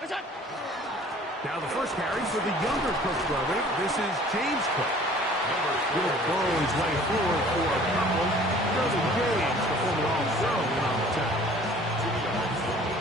Now the first carry for the younger Cook brother. This is James Cook. Will burrow his way forward for a couple. Doesn't James before the long throw in on the tackle.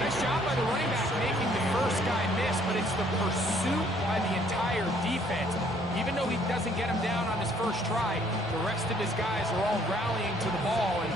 Nice job by the running back making the first guy miss, but it's the pursuit by the entire defense. Even though he doesn't get him down on his first try, the rest of his guys are all rallying to the ball, and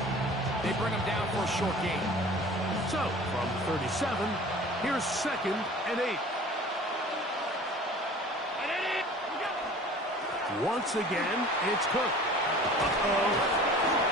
they bring him down for a short gain. So, from 37, here's 2nd and 8. Once again, it's Cook.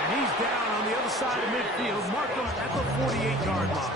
And he's down on the other side of midfield. Mark him at the 48-yard line.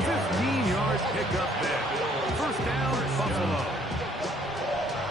15-yard pickup there. First down, Buffalo.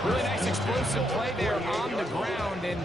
Really nice explosive play there on the ground. And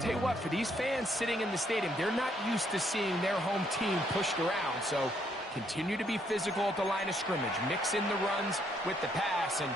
tell you what, for these fans sitting in the stadium, they're not used to seeing their home team pushed around. So continue to be physical at the line of scrimmage. Mix in the runs with the pass, and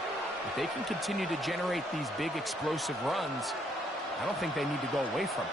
if they can continue to generate these big explosive runs, I don't think they need to go away from it.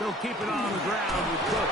They'll keep it on the ground with Cook.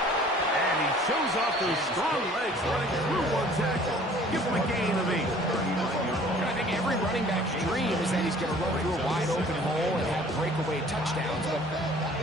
And he shows off those strong legs running through one tackle. Give him a gain of 8. I think every running back's dream is that he's going to run through a wide open hole and have breakaway touchdowns, but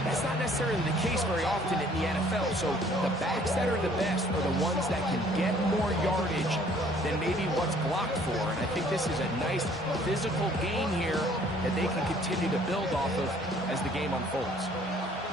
that's not necessarily the case very often in the NFL. So the backs that are the best are the ones that can get more yardage than maybe what's blocked for. And I think this is a nice physical gain here that they can continue to build off of as the game unfolds.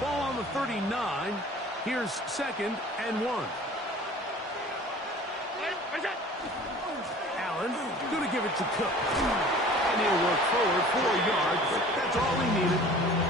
Ball on the 39. Here's 2nd and 1. Allen going to give it to Cook. And he'll work forward 4 yards. That's all he needed.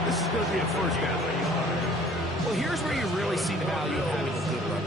This is going to be a first down. Well, here's where you really see the value of having a good run.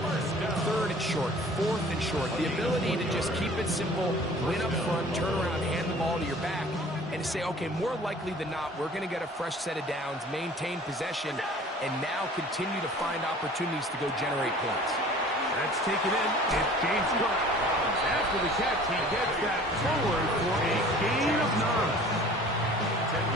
3rd and short, 4th and short. The ability to just keep it simple, win up front, turn around, hand the ball to your back, and to say, okay, more likely than not, we're going to get a fresh set of downs, maintain possession, and now continue to find opportunities to go generate points. That's taken in. It's James Cook. After the catch, he gets that forward for a gain of 9.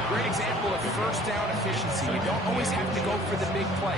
Great example of first down efficiency. You don't always have to go for the big play.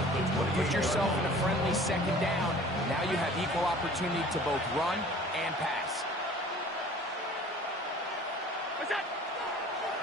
Put yourself in a friendly 2nd down. Now you have equal opportunity to both run and pass.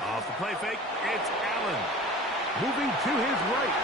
Off the play fake, it's Allen. Moving to his right.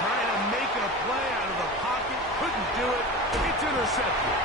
Trying to make a play out of the pocket. Couldn't do it. It's intercepted.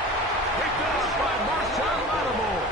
Picked up by Marshall Lattimore.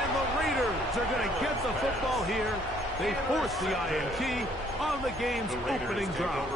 And the Raiders are going to get the football here. They force the INT on the game's opening drive.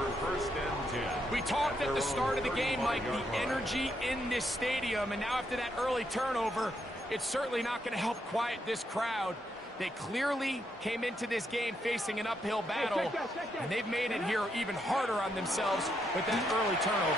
We talked at the start of the game, Mike, the energy in this stadium. And now after that early turnover, it's certainly not going to help quiet this crowd. They clearly came into this game facing an uphill battle, and they've made it here even harder on themselves with that early turnover.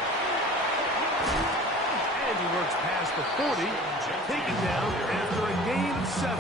And he works past the 40, taken down after a gain of 7.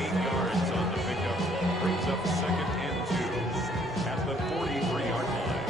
8 yards on the pickup, brings up 2nd and 2 at the 43-yard line.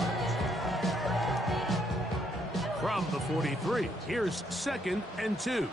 From the 43, here's 2nd and 2.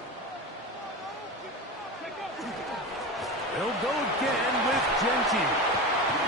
They'll go again with Genty.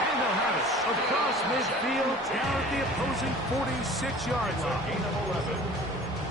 And they'll have it across midfield down at the opposing 46-yard line. Gain of 11.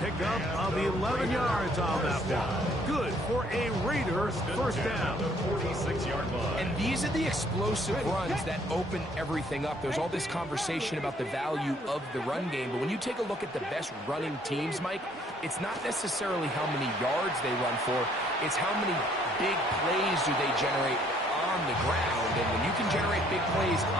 Pickup of 11 yards on that one. Good for a Raiders first down. 46-yard line. And these are the explosive runs that open everything up. There's all this conversation about the value of the run game, but when you take a look at the best running teams, Mike, it's not necessarily how many yards they run for, it's how many big plays do they generate on the ground. And when you can generate big plays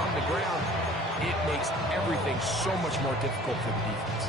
on the ground, it makes everything so much more difficult for the defense.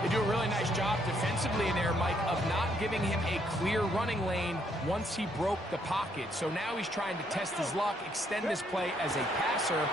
They do a really nice job defensively in there, Mike, of not giving him a clear running lane once he broke the pocket. So now he's trying to test his luck, extend this play as a passer,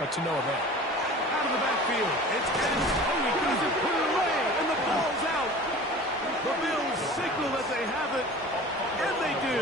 but to no avail. Out of the backfield, it's Evans. Oh, he doesn't put it away, and the ball's out. The Bills signal that they have it, and they do.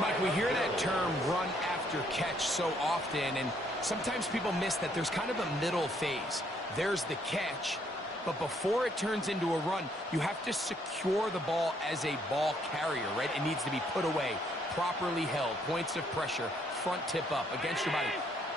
Mike, we hear that term run after catch so often, and sometimes people miss that there's kind of a middle phase. There's the catch, but before it turns into a run, you have to secure the ball as a ball carrier, right? It needs to be put away, properly held, points of pressure, front tip up against your body.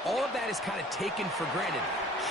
All of that is kind of taken for granted.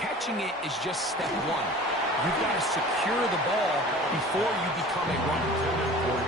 catching it is just step one. You've got to secure the ball before you become a runner.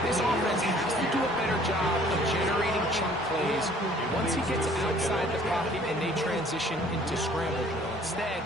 This offense has to do a better job of generating chunk plays once he gets outside the pocket and they transition into scramble drill. Instead,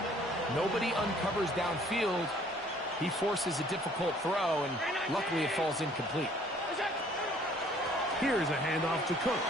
nobody uncovers downfield. He forces a difficult throw, and luckily it falls incomplete. Here's a handoff to Cook.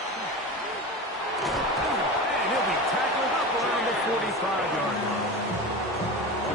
And he'll be tackled up around the 45-yard line.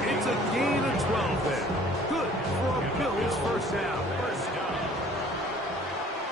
It's a gain of 12 there. Good for a Bills first down.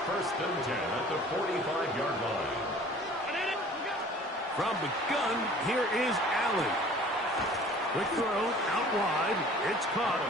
First and 10 at the 45-yard line. From the gun, here is Allen. Quick throw, out wide. It's caught.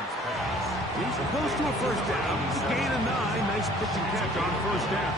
He's close to a first down. It's a gain of 9. Nice pitch and catch on first down.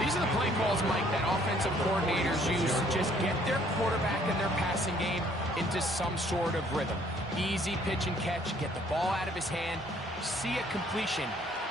These are the play calls, Mike, that offensive coordinators use to just get their quarterback and their passing game into some sort of rhythm. Easy pitch and catch, get the ball out of his hand, see a completion.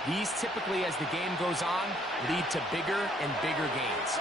These typically, as the game goes on, lead to bigger and bigger gains.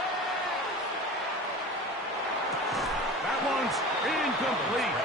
That one's incomplete.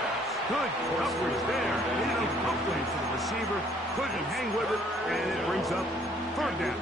Good coverage there. Needed a coverage for the receiver. Couldn't hang with it, and it brings up third down.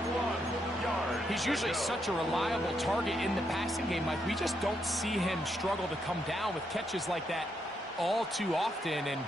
He's usually such a reliable target in the passing game, Mike. We just don't see him struggle to come down with catches like that all too often. And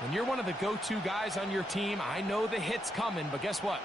when you're one of the go-to guys on your team, I know the hit's coming, but guess what?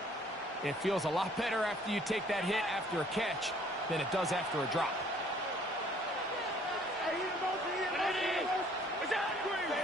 It feels a lot better after you take that hit after a catch than it does after a drop.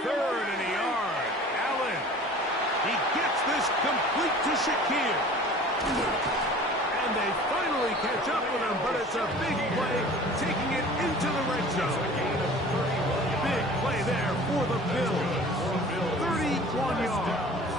Third and a yard. Allen. He gets this complete to Shakir. And they finally catch up with him, but it's a big play, taking it into the red zone. Big play there for the Bills. 31 yards.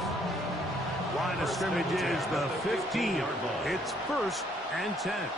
Line of scrimmage is the 15. It's first and 10.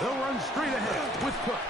They'll run straight ahead with Cook.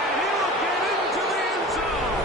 And he'll get into the end zone.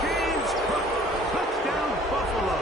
James Cook, touchdown Buffalo.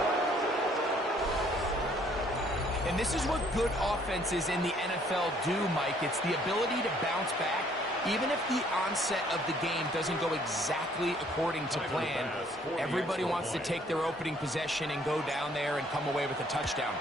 And this is what good offenses in the NFL do, Mike. It's the ability to bounce back, even if the onset of the game doesn't go exactly according to plan. Everybody wants to take their opening possession and go down there and come away with a touchdown.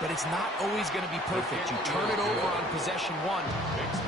But it's not always going to be perfect. You turn it over on possession 1.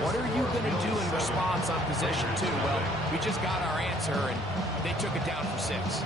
What are you going to do in response on possession 2? Well, we just got our answer, and they took it down for 6.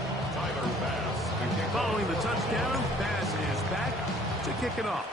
Following the touchdown, Bass is back to kick it off.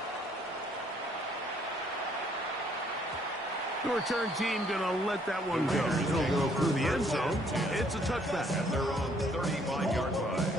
The return team going to let that one go. He'll go through the end zone. It's a touchback. At their own 35-yard line.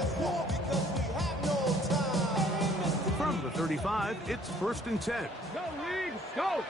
From the 35, it's first and 10. Go, Reed, go!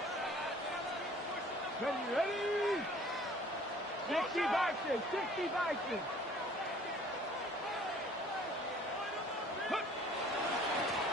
Ready? 60 boxes, 60 boxes.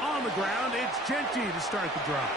On the ground, it's Genty to start the drive.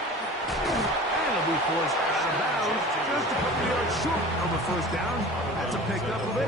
And it'll be forced out of bounds. Just a couple yards short of a first down. That's a pickup of 8.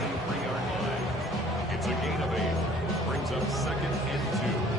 It's a gain of 8. Brings up second and 2.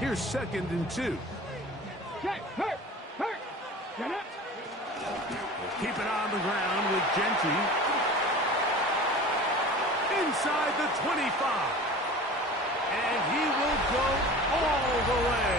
Here's second and 2. Hurt! Get up! Keep it on the ground with Genty. Inside the 25. And he will go all the way.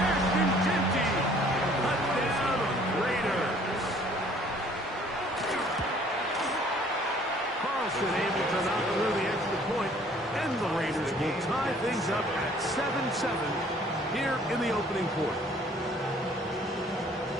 Ashton Genty. Touchdown Raiders. Carlson able to knock through the extra point. And the Raiders will tie things up at 7-7 here in the opening quarter.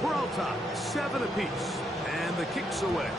We're all tied, 7 apiece, and the kick's away.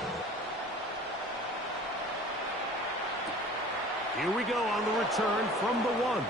Here we go on the return from the 1.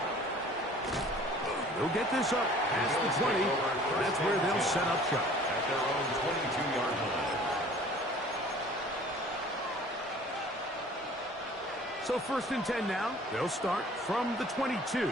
They'll get this up past the 20. That's where they'll set up shop. At their own 22-yard line. So first and 10 now. They'll start from the 22.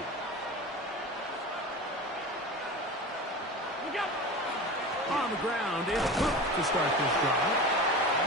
On the ground, it's Cook to start this drive.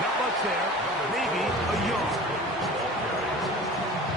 Not much there. Maybe a yard.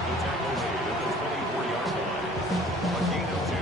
The tackle made at the 24-yard line. A gain of 2.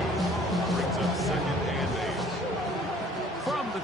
Brings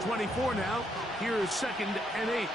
M24 now. Here's 2nd and 8.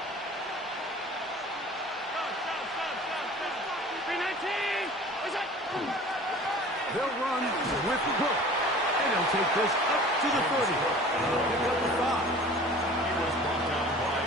They'll run with Cook. And they'll take this up to the 30. Pick up the 5. He was brought down by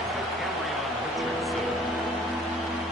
Richardson.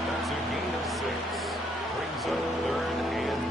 That's a gain of 6. Brings up 3rd and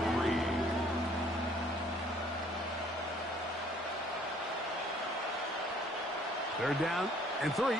3. 3rd down and 3.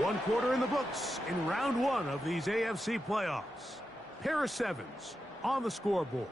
One quarter in the books in round 1 of these AFC playoffs. Pair of 7s on the scoreboard.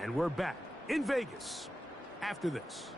And we're back in Vegas after this.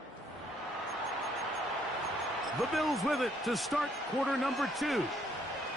The Bills with it to start quarter number 2.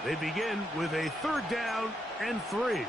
They begin with a 3rd down and 3.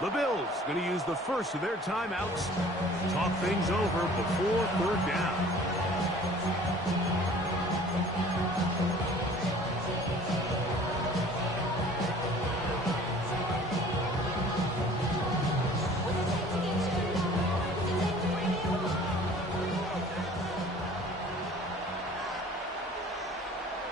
The Bills going to use the first of their timeouts. Talk things over before 3rd down.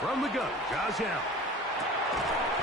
From the gun, Josh Allen.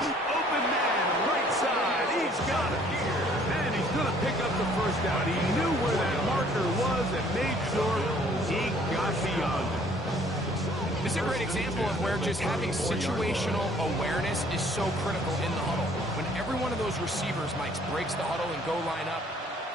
Open man, right side. He's got it here. And he's going to pick up the 1st down. He knew where that marker was and made sure he got beyond it. This is a great example of where just having situational awareness is so critical in the huddle. When every one of those receivers, Mike, breaks the huddle and go line up,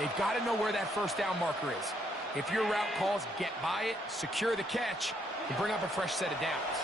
they've got to know where that 1st down marker is. If your route calls, get by it, secure the catch, and bring up a fresh set of downs.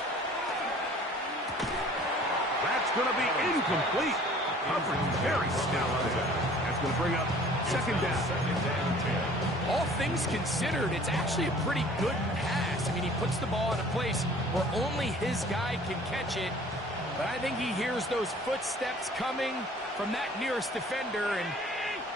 That's going to be incomplete. Coverage very stout there. That's going to bring up 2nd down. 2nd and 10. All things considered, it's actually a pretty good pass. I mean, he puts the ball in a place where only his guy can catch it. But I think he hears those footsteps coming from that nearest defender, and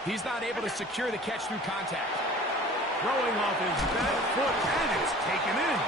he's not able to secure the catch through contact. Throwing off his back foot, and it's taken in.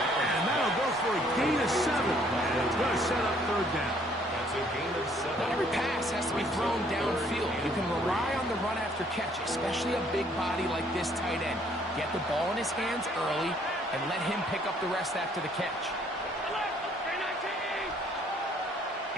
And that'll go for a gain of 7. And it's going to set up 3rd down. That's a gain of 7. Not every pass has to be thrown downfield. You can rely on the run after catch, especially a big body like this tight end. Get the ball in his hands early and let him pick up the rest after the catch.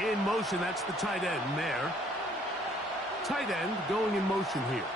In motion, that's the tight end, Mayer. Tight end going in motion here.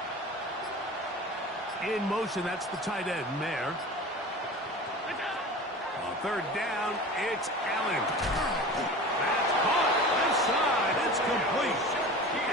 In motion, that's the tight end, Mayer. On 3rd down, it's Allen. That's caught. Left side. It's complete.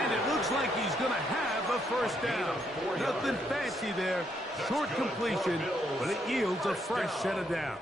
And it looks like he's going to have a 1st down. Nothing fancy there. Short completion, but it yields a fresh set of downs.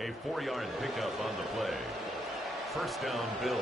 A 4-yard pickup on the play. 1st down, Bills.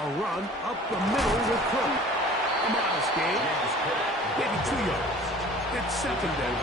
A run up the middle with Cook. A modest gain. Maybe 2 yards. It's 2nd down.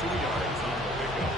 2 yards on the pickup.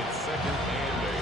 It's 2nd and 8.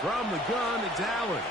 From the gun, it's Allen.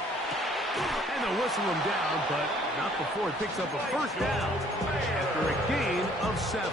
And they'll whistle him down, but not before he picks up a 1st down after a gain of 7.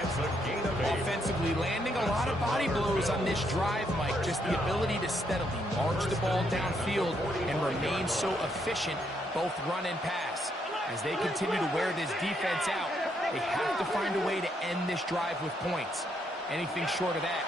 It's a gain of 8. Offensively, landing a lot of body blows on this drive, Mike. Just the ability to steadily march the ball downfield and remain so efficient, both run and pass. As they continue to wear this defense out, They have to find a way to end this drive with points. Anything short of that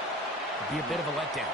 would be a bit of a letdown.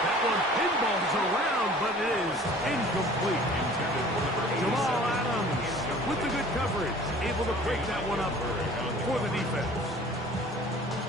That one pinballs around, but it is incomplete. Jamal Adams with the good coverage, able to break that one up for the defense.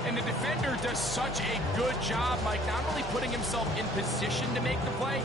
And the defender does such a good job, Mike, not only putting himself in position to make the play,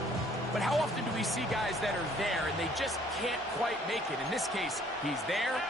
but how often do we see guys that are there and they just can't quite make it? In this case, he's there,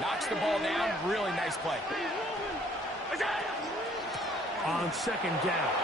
knocks the ball down, really nice play. On second down.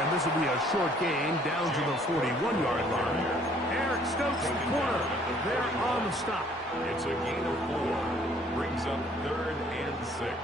And this will be a short gain down to the 41-yard line. Eric Stokes, the corner. They're on the stop. It's a gain of 4. Brings up 3rd and 6.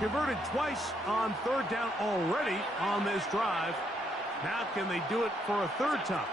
Converted twice on third down already on this drive. Now can they do it for a third time?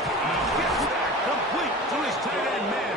He gets that complete to his tight end man.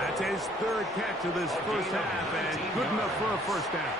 That's his third catch of this first half, and good enough for a first down.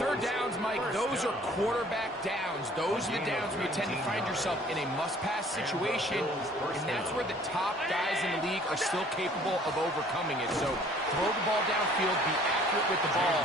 Third downs, Mike, those are quarterback downs. Those are the downs where you tend to find yourself in a must-pass situation, and that's where the top guys in the league are still capable of overcoming it. So throw the ball downfield, be accurate with the ball.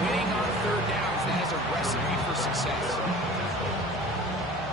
Winning on third downs, that is a recipe for success.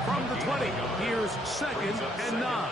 From the 20, here's 2nd and 9.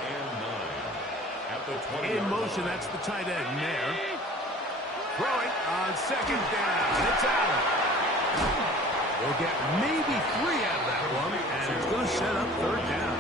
In motion, that's the tight end there. Throwing on second down. It's Allen. They'll get maybe 3 out of that one, and it's going to set up third down.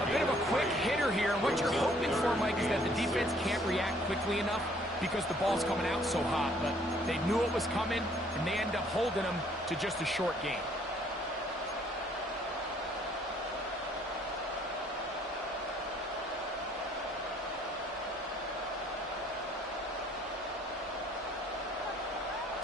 A bit of a quick hitter here, and what you're hoping for, Mike, is that the defense can't react quickly enough because the ball's coming out so hot, but they knew it was coming, and they end up holding them to just a short gain.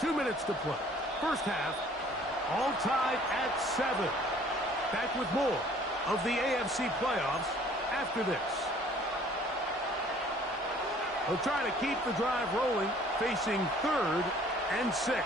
Two minutes to play. First half, all tied at 7. Back with more of the AFC playoffs after this. They'll try to keep the drive rolling, facing 3rd and 6.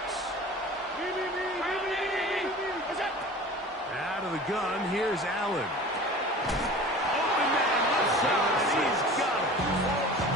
Out of the gun, here's Allen. Open man left side, he's got it.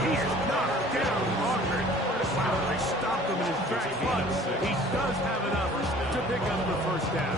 He's knocked down Margaret. Wow, they stopped him in his tracks, but he does have enough to pick up the first down.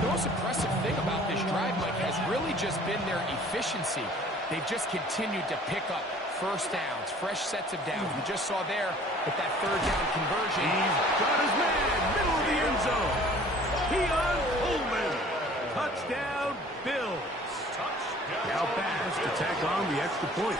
The most impressive thing about this drive, Mike, has really just been their efficiency. They've just continued to pick up first downs, fresh sets of downs. We just saw there with that third down conversion. He's got his man, middle of the end zone. Keon Coleman. Touchdown, Bills. Now Bass to tack on the extra point.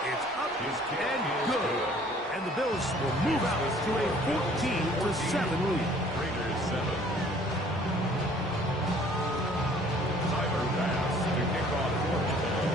It's up and good. And the Bills will move out to a 14-7 lead. Raiders 7. Tyler Bass to kick off.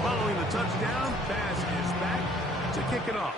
Following the touchdown, Bass is back to kick it off.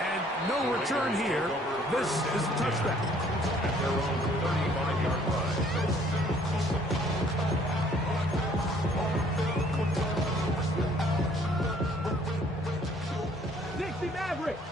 And no return here. This is a touchback. At their own 35-yard line.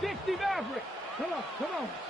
Dixie Maverick. Come on.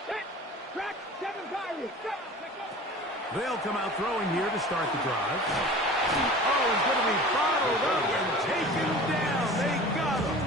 Hit. Track. 7 Pirates. They'll come out throwing here to start the drive. Oh, he's going to be bottled up and taken down. They got him.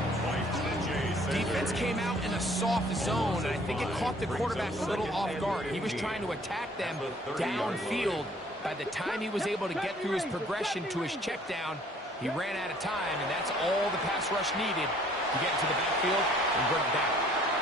Defense came out in a soft zone, and I think it caught the quarterback a little off guard. He was trying to attack them downfield. By the time he was able to get through his progression to his check down, he ran out of time, and that's all the pass rush needed to get into the backfield and bring it down.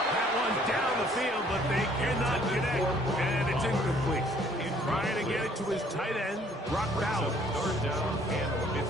That one's down the field, but they cannot connect, and it's incomplete. Trying to get it to his tight end, Brock Bowers.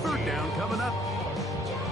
Third down coming up.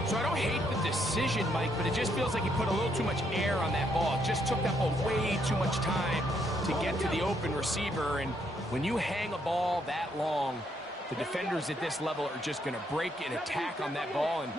So I don't hate the decision, Mike, but it just feels like he put a little too much air on that ball. It just took that ball way too much time to get to the open receiver, and when you hang a ball that long, the defenders at this level are just going to break and attack on that ball, and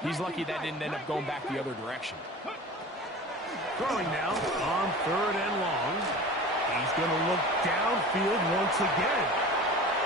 he's lucky that didn't end up going back the other direction. Throwing now on 3rd and long. He's going to look downfield once again.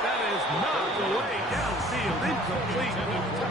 That is knocked away downfield, incomplete.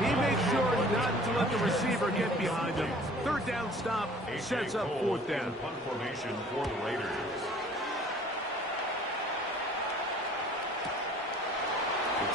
He made sure not to let the receiver get behind him. Third down stop sets up fourth down. Punt formation for the Raiders.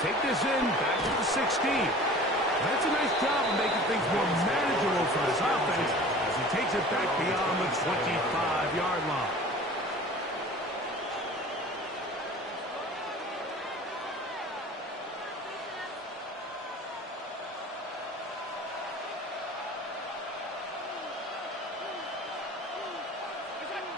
Take this in, back to the 16. That's a nice job of making things more manageable for this offense as he takes it back beyond the 25-yard line.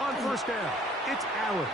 On first down, it's Allen.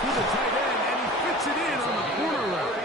To the tight end, and he fits it in on the corner route.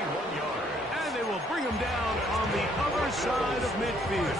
And they will bring him down on the other side of midfield.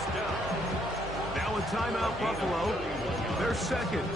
Now a timeout, Buffalo. They're second.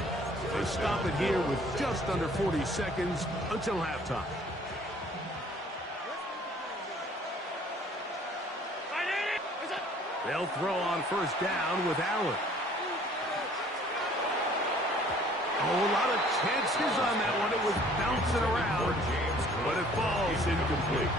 They stop it here with just under 40 seconds until halftime. They'll throw on first down with Allen. Oh, a lot of chances on that one. It was bouncing around, but it falls incomplete.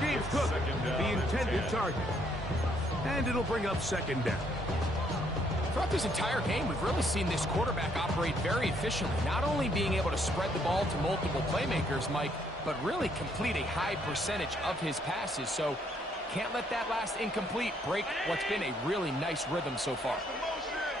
James Cook, the intended target. And it'll bring up second down. Throughout this entire game, we've really seen this quarterback operate very efficiently, not only being able to spread the ball to multiple playmakers, Mike, but really complete a high percentage of his passes. So can't let that last incomplete break what's been a really nice rhythm so far.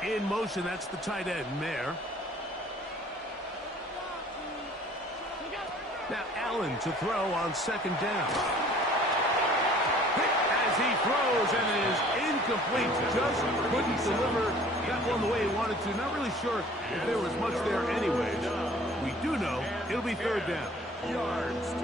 In motion, that's the tight end, Mayer. Now Allen to throw on second down. As he throws, and it is incomplete. Just couldn't deliver that one the way he wanted to. Not really sure if there was much there anyways. We do know it'll be third down.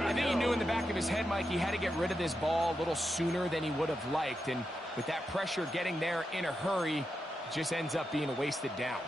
I think he knew in the back of his head, Mike, he had to get rid of this ball a little sooner than he would have liked. And with that pressure getting there in a hurry, it just ends up being a wasted down.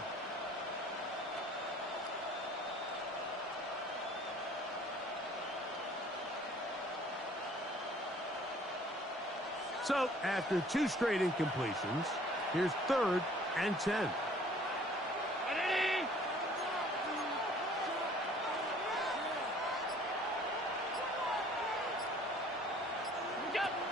So, after two straight incompletions, here's third and 10.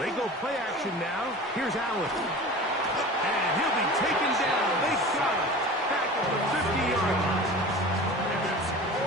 They go play action now. Here's Allen. And he'll be taken down. They got him back at the 50-yard line.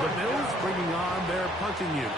The Bills bringing on their punting unit.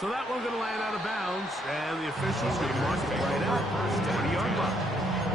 So that one's going to land out of bounds, and the official's going to mark it right out. 20-yard line.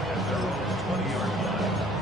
At their own 20-yard line.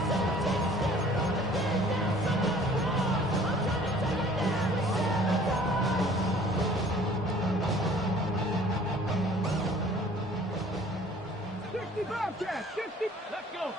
Let's go.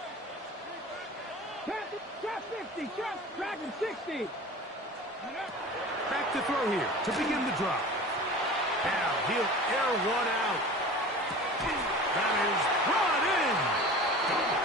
Trap 50. Trap 60. Back to throw here to begin the drop. Now he'll air one out. That is brought in.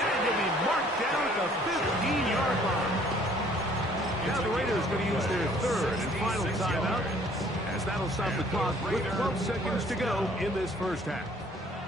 And he'll be marked down at the 15-yard line. Now the Raiders going to use their third and final timeout, as that'll stop the clock with 12 seconds to go in this first half.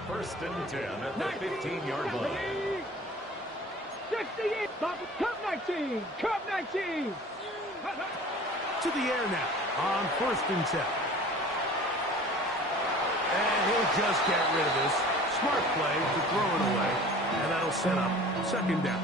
First and 10 at the 15-yard line. 68. Cup 19. Cup 19. To the air now on first and 10. And he'll just get rid of this. Smart play to throw it away. And that'll set up second down.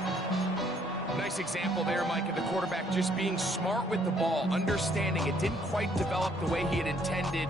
Nice example there, Mike, of the quarterback just being smart with the ball, understanding it didn't quite develop the way he had intended.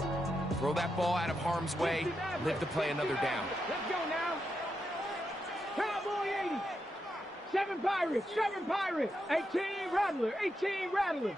Throw that ball out of harm's way, live to play another down. Let's go now. Cowboy 80. 7 Pirates. 7 Pirates. 18 Rattler. 18 Rattler.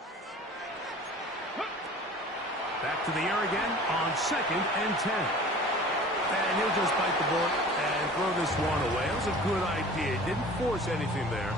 Back to the air again on second and 10. And he'll just bite the bullet and throw this one away. That was a good idea. Didn't force anything there.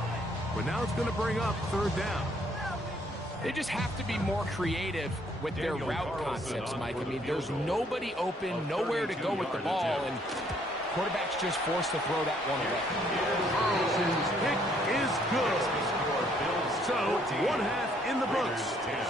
But now it's going to bring up third down. They just have to be more creative with their route concepts, Mike. I mean, there's nobody open, nowhere to go with the ball, and quarterback's just forced to throw that one away. Carlson's pick is good. So, one half in the books.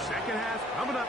Second half coming up.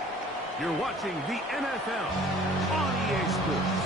You're watching the NFL on EA Sports.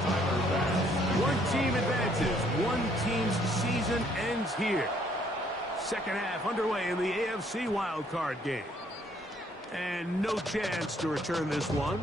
Tyler Bass One team advances. One team's season ends here. Second half underway in the AFC wildcard game. And no chance to return this one.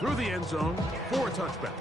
Through the end zone for a touchback.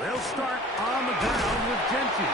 They'll start on the ground with Gentry.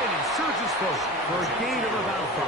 And he surges forward for a gain of about 5.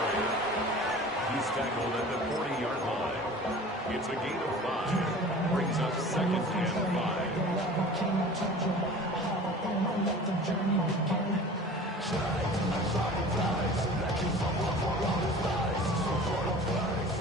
He's tackled at the 40-yard line. It's a gain of 5. Brings up second and 5.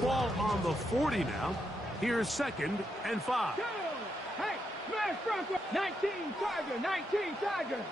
Ball on the 40 now. Here's second and 5. Hey, smash Bronco. 19 Tiger, 19 Tiger.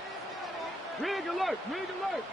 Rig alert, rig alert.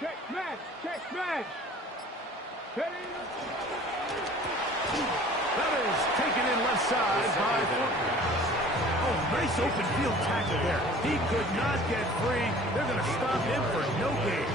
Check smash, check smash. That is taken in left side by Fortner. Oh, nice open field tackle there. He could not get free. They're going to stop him for no gain.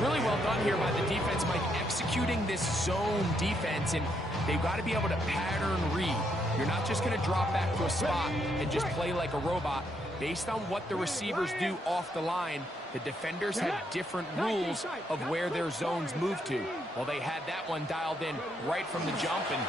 Really well done here by the defense, Mike, executing this zone defense, and they've got to be able to pattern read. You're not just going to drop back to a spot and just play like a robot. Based on what the receivers do off the line, the defenders have different rules of where their zones move to. Well, they had that one dialed in right from the jump, and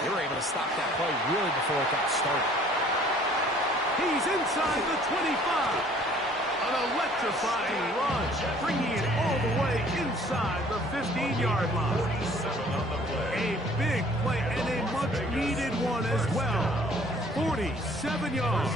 they were able to stop that play really before it got started. He's inside the 25. An electrifying run, bringing it all the way inside the 15-yard line. A big play and a much-needed one as well. 47 yards.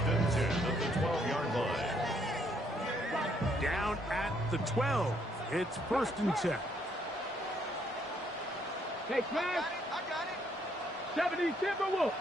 Down at the 12. It's first and 10. Hey, smash. I got it. 70 Timberwolves.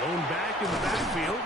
Going back in the backfield.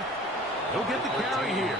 He'll get the carry here.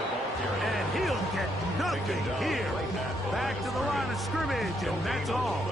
And he'll get nothing here. Back to the line of scrimmage, and that's all.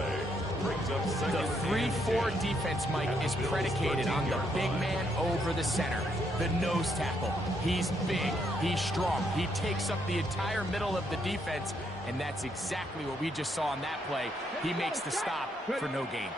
The 3-4 defense, Mike, is predicated on the big man over the center. The nose tackle. He's big. He's strong. He takes up the entire middle of the defense, and that's exactly what we just saw on that play. He makes the stop for no gain.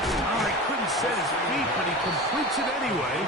Oh, he couldn't set his feet, but he completes it anyway.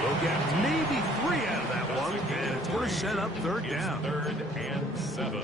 We'll get maybe 3 out of that one, and we're set up third down. Third and 7.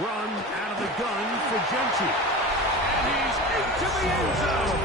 Run out of the gun for Gentry. And he's into the end zone.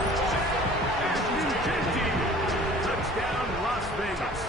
Anthony Gentry. Touchdown, Las Vegas.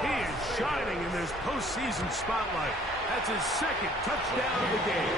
He is shining in this postseason spotlight. That's his second touchdown of the game.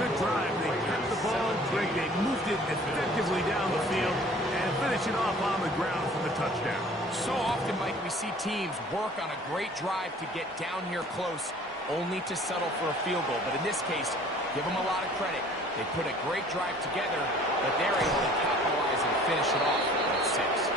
Good drive. They kept the ball great. They moved it effectively down the field and finish it off on the ground for the touchdown. So often, Mike, we see teams work on a great drive to get down here close, only to settle for a field goal. But in this case, give them a lot of credit. They put a great drive together, but they're able to capitalize and finish it off with 6.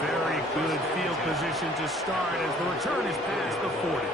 Very good field position to start as the return is past the 40.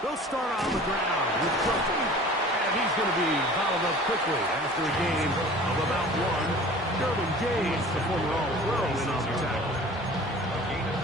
They'll start on the ground with Cook. And he's going to be fouled up quickly after a gain of about 1. Durbin James, the former All-Pro, in on the tackle.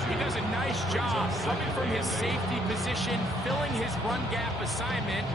He does a nice job coming from his safety position, filling his run gap assignment.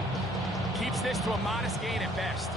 Keeps this to a modest gain at best.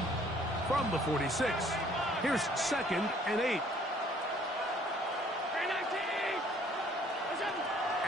From the 46, here's second and 8.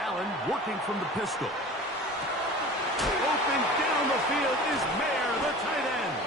Allen working from the pistol. Open down the field is Mayer, the tight end.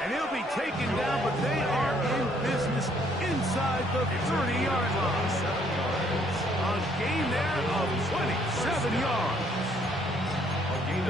And he'll be taken down, but they are in business inside the 30-yard line. A gain there of 27 yards.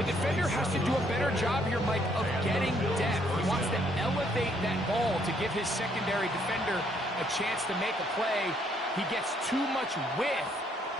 The defender has to do a better job here, Mike, of getting depth. He wants to elevate that ball to give his secondary defender a chance to make a play. He gets too much width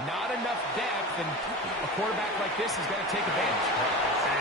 not enough depth, and a quarterback like this is going to take advantage.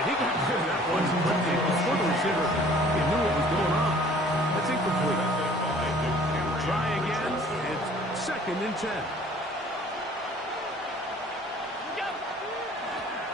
And he got rid of that one quickly before the receiver. He knew what was going on. That's incomplete. Try again. It's 2nd and 10.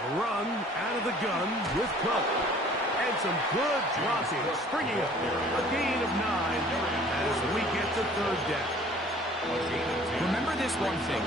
A run out of the gun with Cook. And some good blocking, springing up a gain of 9 as we get to 3rd down. Remember this one thing.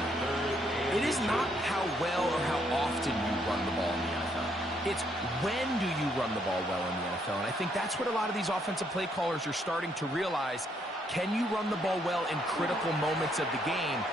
It is not how well or how often you run the ball in the NFL. It's when do you run the ball well in the NFL. And I think that's what a lot of these offensive play callers are starting to realize. Can you run the ball well in critical moments of the game?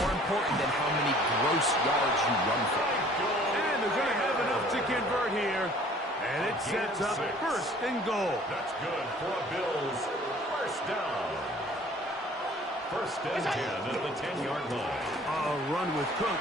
More important than how many gross yards you run for. And they're going to have enough to convert here. And it sets up 1st and goal. That's good for a Bills 1st down. 1st and 10 at the 10-yard line. A run with Cook.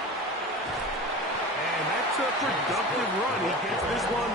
And that's a productive run. He gets this one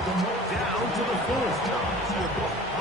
down to the 4th.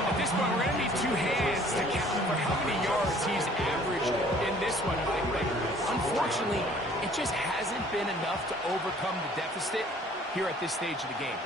At this point, we're going to need 2 hands to count for how many yards he's averaged in this one. Unfortunately, it just hasn't been enough to overcome the deficit here at this stage of the game.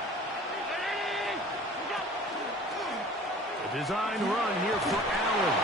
A design run here for Allen.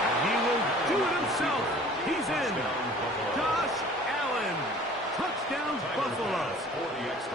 And he will do it himself. He's in. Josh Allen. Touchdown, Buffalo.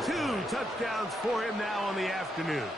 2 touchdowns for him now on the afternoon.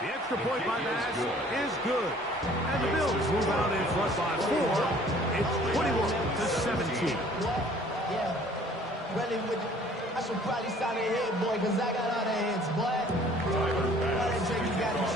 The extra point by Nash is good. And the Bills move out in front by 4. It's 21-17. Yeah, really with I should probably sign a hit, boy, because I got other hits, boy.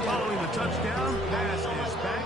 Following the touchdown, pass is back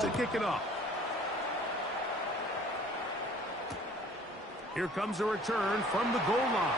to kick it off. Here comes a return from the goal line.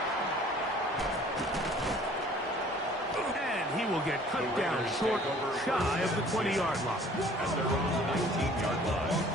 And he will get cut down short, shy of the 20-yard line. As they're on the 19-yard line.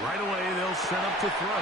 Right away, they'll set up to throw.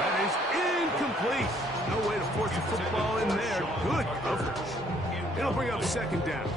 That is incomplete. No way to force the football in there. Good coverage. It'll bring up 2nd down.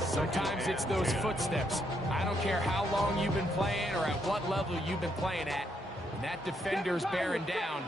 Sometimes it's those footsteps. I don't care how long you've been playing or at what level you've been playing at. When that defender's bearing down,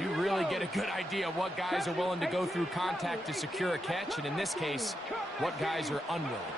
you really get a good idea of what guys are willing to go through contact to secure a catch, and in this case, what guys are unwilling.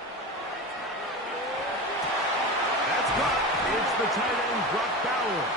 That's caught. It's the tight end, Brock Bowers.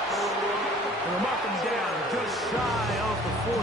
They'll mark him down just shy of the 40.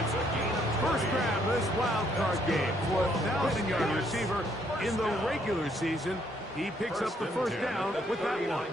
It's a gain of 20. First grab this wild card game for a 1,000-yard receiver in the regular season. He picks up the 1st down with that one.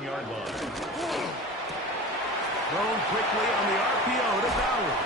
Thrown quickly on the RPO to Bowers.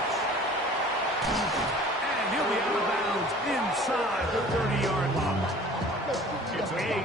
And he'll be out of bounds inside the 30-yard line. It's a big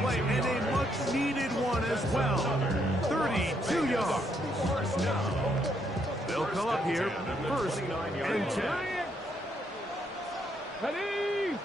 play and a much-needed one as well. 32 yards. They'll come up here, 1st and 10. Ready?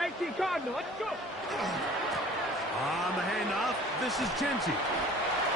18 Cardinal, let's go. On the handoff, this is Genty.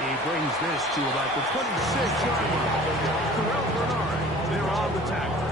He brings this to about the 26-yard line. Terrell Bernard, they're on the tackle.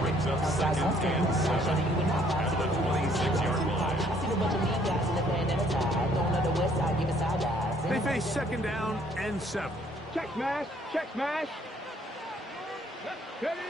Brings up 2nd and 7 at the 26-yard line. They face 2nd down and 7. Check smash, check smash. Ready?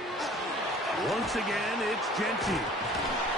Once again, it's Genty.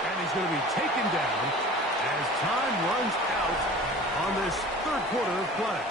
And he's going to be taken down as time runs out on this 3rd quarter of play.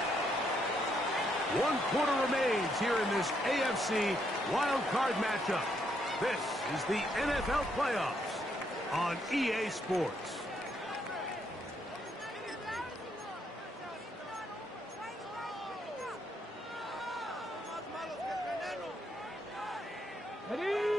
1 quarter remains here in this AFC wild card matchup. This is the NFL playoffs on EA Sports.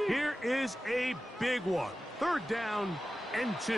Here is a big one. 3rd down and 2.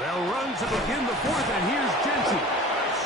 They'll run to begin the 4th, and here's Genty.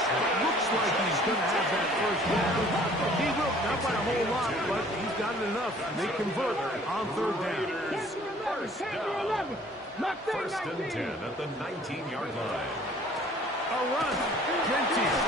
Looks like he's going to have that first down. He will, not by a whole lot, but he's got it enough. They convert on third down. First down. First and 10 at the 19-yard line. A run. Gentile.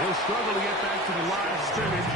He'll struggle to get back to the line of scrimmage.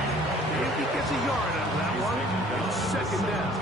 If he gets a yard out of that one, it's second down.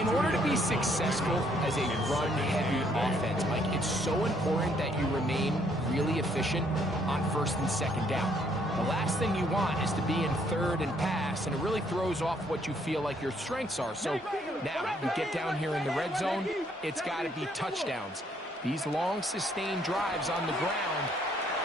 In order to be successful as a run-heavy offense, Mike, it's so important that you remain really efficient on first and second down. The last thing you want is to be in third and pass, and it really throws off what you feel like your strengths are. So now you get down here in the red zone, it's got to be touchdowns. These long, sustained drives on the ground,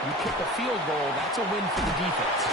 you kick a field goal, that's a win for the defense.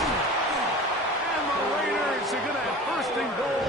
And the Raiders are going to have first and goal,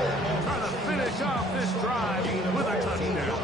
trying to finish off this drive with a touchdown.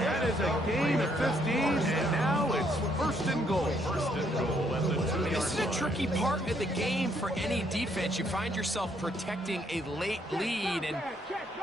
That is a gain of 15, and now it's first and goal. First and goal at the 2-yard line. This is a tricky part of the game for any defense. You find yourself protecting a late lead, and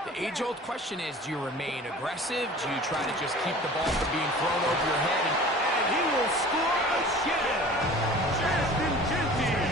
the age-old question is, do you remain aggressive? Do you try to just keep the ball from being thrown over your head? And he will score again. Justin Gentile.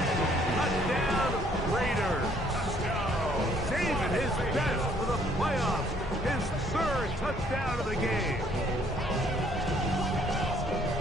Touchdown, Raiders. Touchdown. Saving his best for the playoffs. His third touchdown of the game.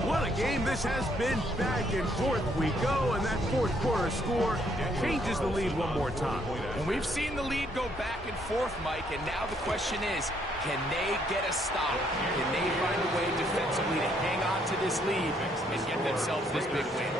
What a game this has been. Back and forth we go, and that fourth quarter score changes the lead one more time. And we've seen the lead go back and forth, Mike, and now the question is, can they get a stop? Can they find a way defensively to hang on to this lead and get themselves this big win?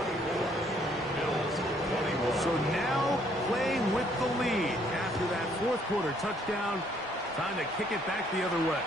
So now playing with the lead after that fourth quarter touchdown, time to kick it back the other way.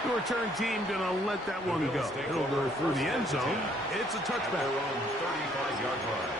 The return team going to let that one go. It'll go through the end zone. It's a touchback. Their own 35-yard line.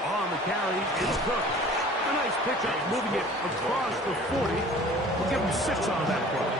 On the carry, it's Cook. A nice pickup, moving it across the 40. We'll give him 6 on that play.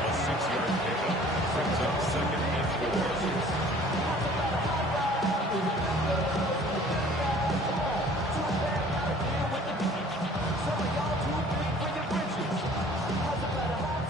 A 6-yard pickup. Brings up second and 4.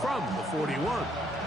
From the 41,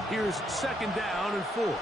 here's second down and 4.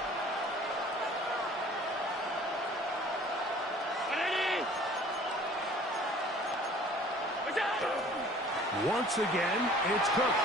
Once again, it's Cook.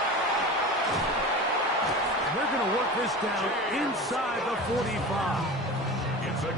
They're going to work this down inside the 45. It's a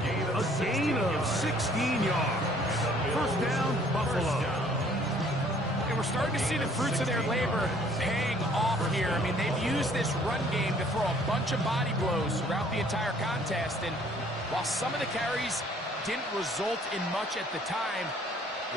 gain of 16 yards. First down, Buffalo. And we're starting to see the fruits of their labor paying off here. I mean, they've used this run game to throw a bunch of body blows throughout the entire contest. And while some of the carries didn't result in much at the time,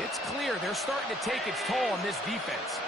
it's clear they're starting to take its toll on this defense.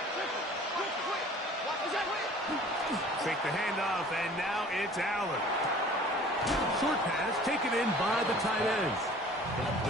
Take the handoff, and now it's Allen. Short pass taken in by the tight end.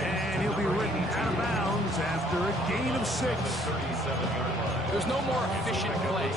And he'll be ridden out of bounds after a gain of 6. There's no more efficient play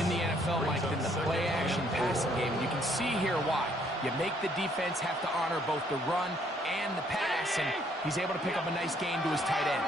in the NFL, Mike, than the play-action passing game. And you can see here why. You make the defense have to honor both the run and the pass, and he's able to pick up a nice gain to his tight end.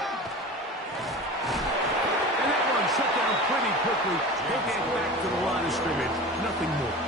And that one shut down pretty quickly. He'll get back to the line of scrimmage. Nothing more.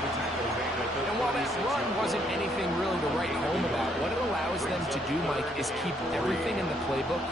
And while that run wasn't anything really to write home about, what it allows them to do, Mike, is keep everything in the playbook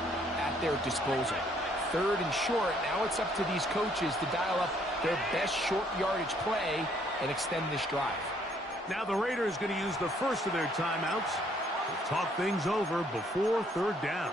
at their disposal. Third and short, now it's up to these coaches to dial up their best short yardage play and extend this drive. Now the Raiders going to use the first of their timeouts to talk things over before third down.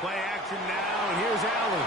Play action now, and here's Allen.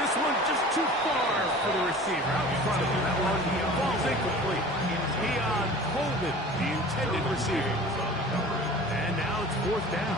This one just too far for the receiver. Out in front of him. That one falls incomplete. Keon Coleman, the intended receiver. And now it's fourth down.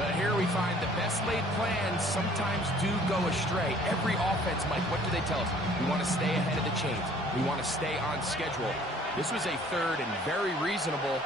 But here we find the best laid plans sometimes do go astray. Every offense, Mike, what do they tell us? We want to stay ahead of the chains. We want to stay on schedule. This was a third and very reasonable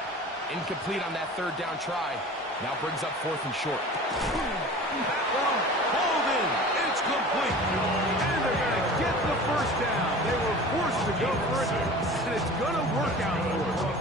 Incomplete on that third down try. Now brings up 4th and short. That one hauled in. It's complete. And they're going to get the first down. They were forced to go for it, and it's going to work out for them.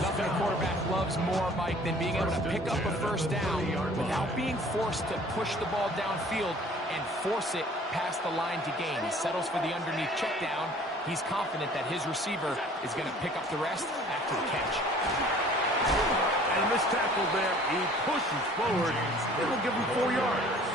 Nothing a quarterback loves more, Mike, than being able to pick up a first down without being forced to push the ball downfield and force it past the line to gain. He settles for the underneath check down. He's confident that his receiver is going to pick up the rest after the catch. And this tackle there, he pushes forward. It'll give him 4 yards.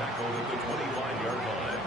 Tackled at the 25-yard line.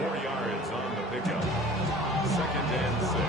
4 yards on the pickup. 2nd and 6.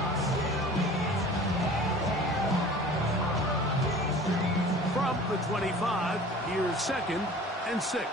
From the 25, here's 2nd and 6.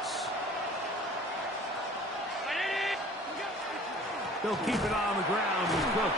They'll keep it on the ground with Cook.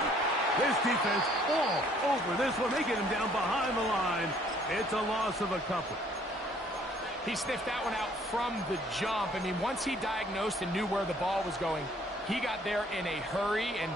This defense all over this one. They get him down behind the line. It's a loss of a couple. He sniffed that one out from the jump. I mean, once he diagnosed and knew where the ball was going, he got there in a hurry, and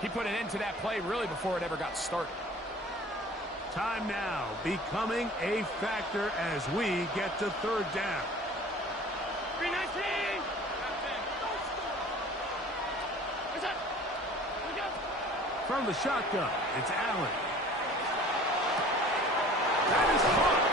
he put an end to that play really before it ever got started. Time now becoming a factor as we get to 3rd down. 319. From the shotgun, it's Allen. That is caught.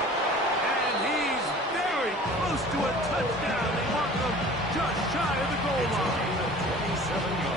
And he's very close to a touchdown. They mark him just shy of the goal line.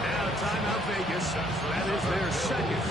Now timeout Vegas. That is their 2nd.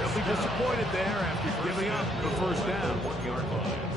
They'll be disappointed there after giving up the first down. 1-yard line.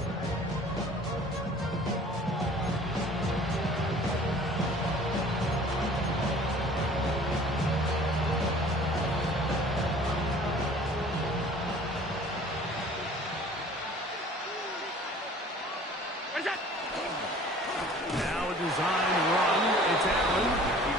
Now a design run. It's Allen.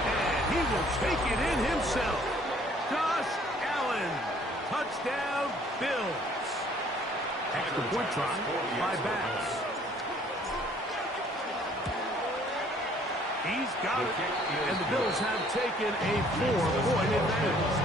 And he will take it in himself. Josh Allen. Touchdown, Bills. Extra point try by Bass. He's got it. And the Bills have taken a 4-point advantage.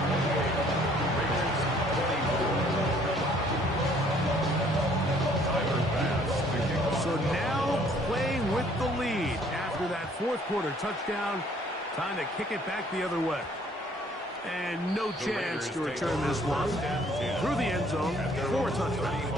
So now playing with the lead after that 4th quarter touchdown. Time to kick it back the other way. And no chance to return this one. Through the end zone for a touchdown.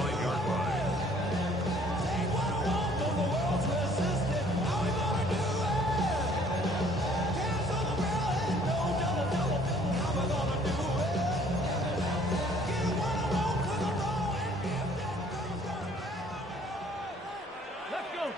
Let's go.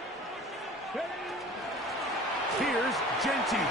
Here's Genty.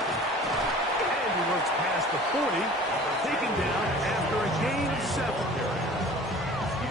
And he looks past the 40. Taken down after a gain of 7.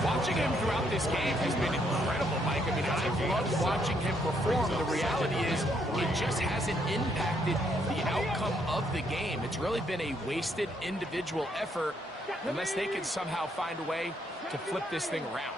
Watching him throughout this game has been incredible, Mike. I mean, I've loved watching him perform. The reality is it just hasn't impacted the outcome of the game. It's really been a wasted individual effort unless they can somehow find a way to flip this thing around.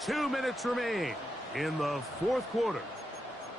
2 minutes remain in the 4th quarter.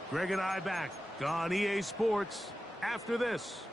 Greg and I back on EA Sports after this.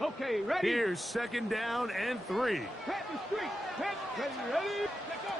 Okay, ready? Here's 2nd down and 3. Pat the street. Pat, ready? Let's go.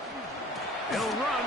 He'll run.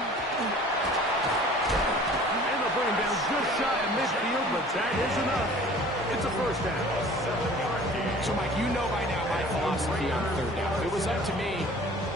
And they'll bring him down just shy of midfield, but that is enough. It's a first down. So, Mike, you know by now my philosophy on 3rd down. If it was up to me,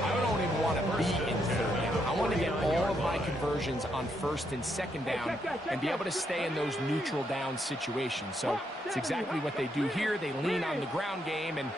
I don't even want to be in 3rd down. I want to get all of my conversions on 1st and 2nd down and be able to stay in those neutral down situations. So it's exactly what they do here. They lean on the ground game and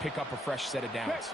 pick up a fresh set of downs.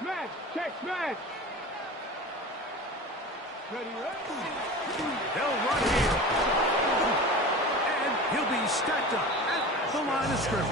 Check smash. Ready? They'll run here. And he'll be stacked up at the line of scrimmage.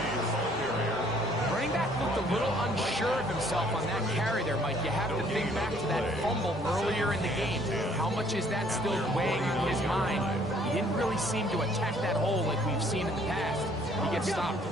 Running back looked a little unsure of himself on that carry there, Mike. You have to think back to that fumble earlier in the game. How much is that still weighing in his mind? He didn't really seem to attack that hole like we've seen in the past. He gets stopped.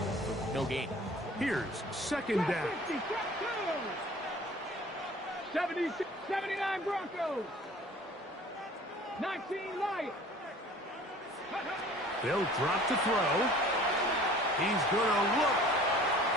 No gain. Here's 2nd down. 79 Broncos. 19 Lions. They'll drop to throw. He's going to look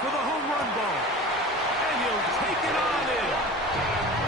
for the home run ball. And he'll take it on in.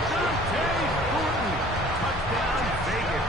Dante Thornton. Touchdown, Vegas.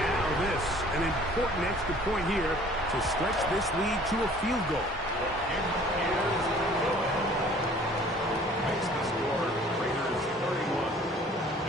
Now this, an important extra point here to stretch this lead to a field goal. Makes the score Raiders 31,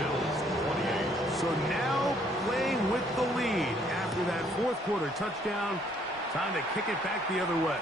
Bills 28. So now playing with the lead after that fourth quarter touchdown. Time to kick it back the other way.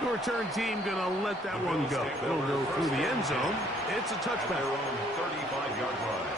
The return team going to let that one go. It'll go through the end zone. It's a touchback. Their own 35-yard line.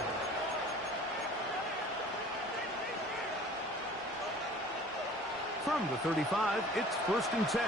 From the 35, it's 1st and 10.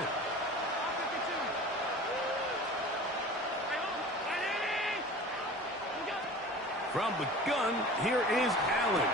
From the gun, here is Allen.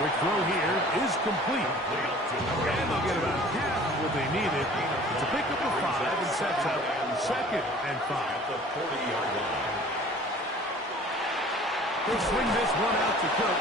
Quick throw here is complete. And they'll get about half of what they needed to pick up the 5 and sets up 2nd and 5. At the 40-yard line. They'll swing this one out to Cook,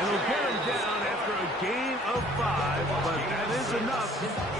and they'll get him down after a gain of 5, but that is enough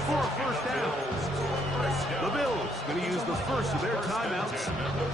for a first down. The Bills going to use the first of their timeouts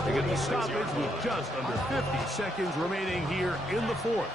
to get the stoppage with just under 50 seconds remaining here in the fourth.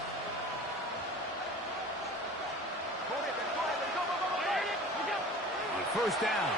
On first down,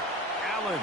Allen.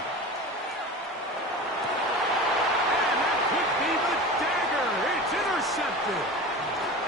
And that could be the dagger. It's intercepted.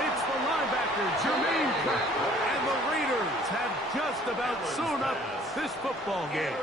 It's the linebacker, Jermaine Pratt. And the Raiders have just about sewn up this football game.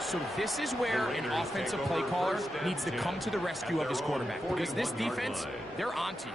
So this is where an offensive play caller needs to come to the rescue of his quarterback, because this defense, they're onto you.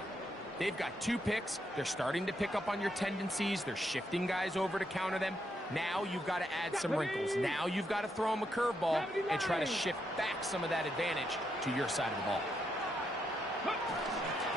They've got 2 picks. They're starting to pick up on your tendencies. They're shifting guys over to counter them. Now you've got to add some wrinkles. Now you've got to throw them a curveball and try to shift back some of that advantage to your side of the ball.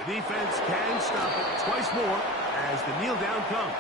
The defense can stop it twice more as the kneel down comes.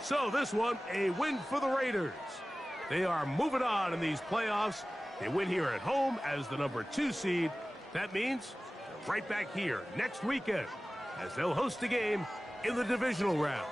So this one, a win for the Raiders. They are moving on in these playoffs. They win here at home as the number 2 seed. That means they're right back here next weekend as they'll host a game in the divisional round.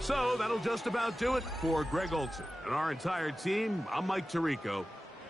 So that'll just about do it for Greg Olson and our entire team. I'm Mike Tirico.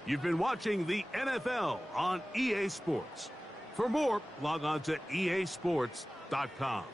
You've been watching the NFL on EA Sports. For more, log on to easports.com.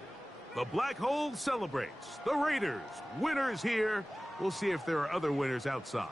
The Black Hole celebrates. The Raiders, winners here. We'll see if there are other winners outside.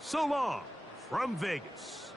So long from Vegas.